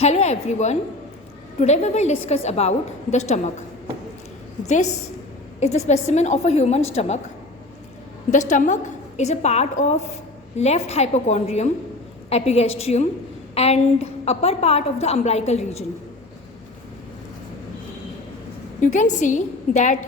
Hello everyone. Today we will discuss about the stomach. This is the specimen of a human stomach. The stomach is a part of left hypochondrium, epigastrium and upper part of the umbilical region. You can see that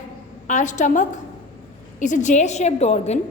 our stomach is a J-shaped organ.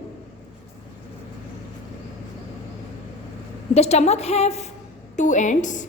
The stomach have two ends,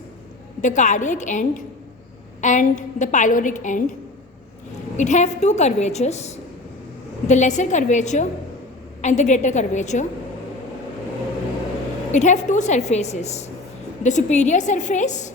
the cardiac end and the pyloric end. It have two curvatures, the lesser curvature and the greater curvature. It have two surfaces, the superior surface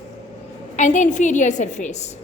and the inferior surface.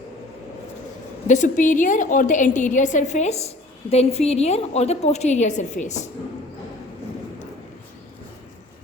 The superior or the anterior surface, the inferior or the posterior surface.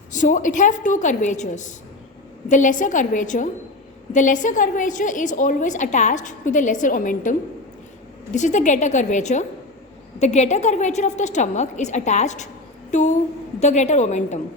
So it have two curvatures. The lesser curvature is always attached to the lesser omentum. This is the greater curvature. The greater curvature of the stomach is attached to the greater omentum.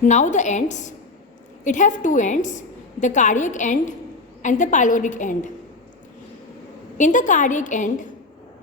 Now the ends. It have two ends, the cardiac end and the pyloric end. In the cardiac end,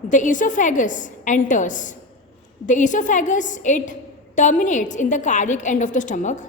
the esophagus enters. The esophagus, it terminates in the cardiac end of the stomach,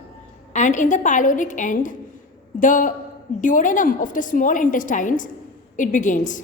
and in the pyloric end, the duodenum of the small intestines, it begins.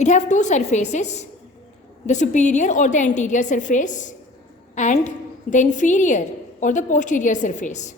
It have two surfaces, the superior or the anterior surface and the inferior or the posterior surface.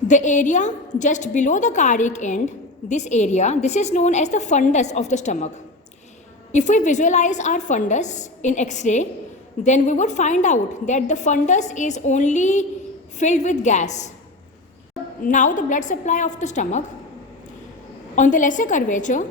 The area just below the cardiac end, this is known as the fundus of the stomach. If we visualize our fundus in X-ray, then we would find out that the fundus is only filled with gas. Now the blood supply of the stomach. On the lesser curvature,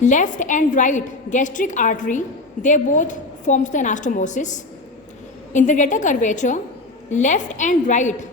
left and right gastric artery, they both forms the anastomosis. In the greater curvature, left and right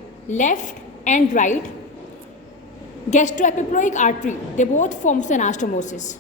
gastroepiploic artery, they both forms the anastomosis.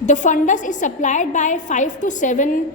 The fundus is supplied by 5 to 7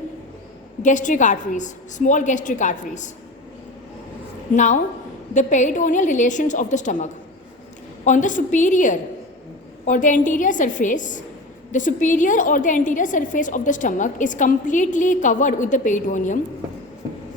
gastric arteries, small gastric arteries. Now, the peritoneal relations of the stomach. On the superior or the anterior surface, the superior or the anterior surface of the stomach is completely covered with the peritoneum,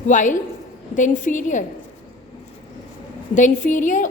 while the inferior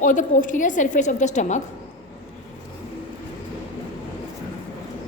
or the posterior surface of the stomach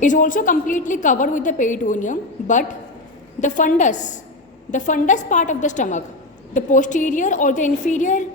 is also completely covered with the peritoneum, but the fundus part of the stomach, the posterior or the inferior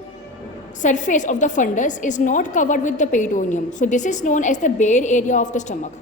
surface of the fundus is not covered with the peritoneum. So this is known as the bare area of the stomach.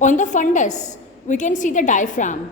On the fundus, we can see the diaphragm.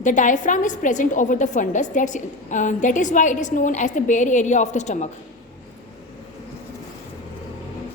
The diaphragm is present over the fundus. That is why it is known as the bare area of the stomach.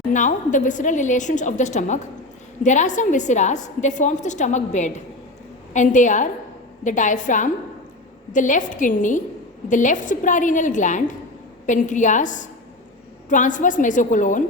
Now the visceral relations of the stomach. There are some viscera, they form the stomach bed, and they are the diaphragm, the left kidney, the left suprarenal gland, pancreas, transverse mesocolon,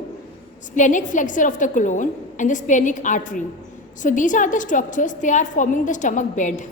splenic flexure of the colon and the splenic artery. So these are the structures, they are forming the stomach bed.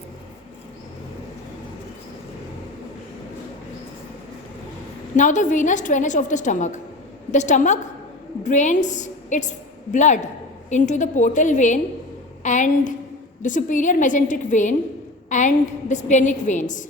Now the venous drainage of the stomach. The stomach drains its blood into the portal vein and the superior mesenteric vein and the splenic veins.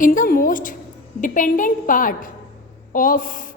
In the most dependent part of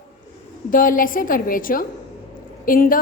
the lesser curvature, near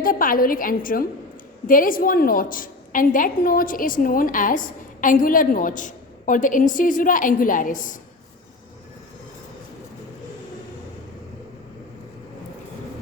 the pyloric antrum, there is one notch, and that notch is known as angular notch or the incisura angularis.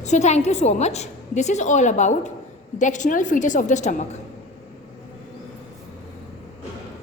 So thank you so much. This is all about the external features of the stomach.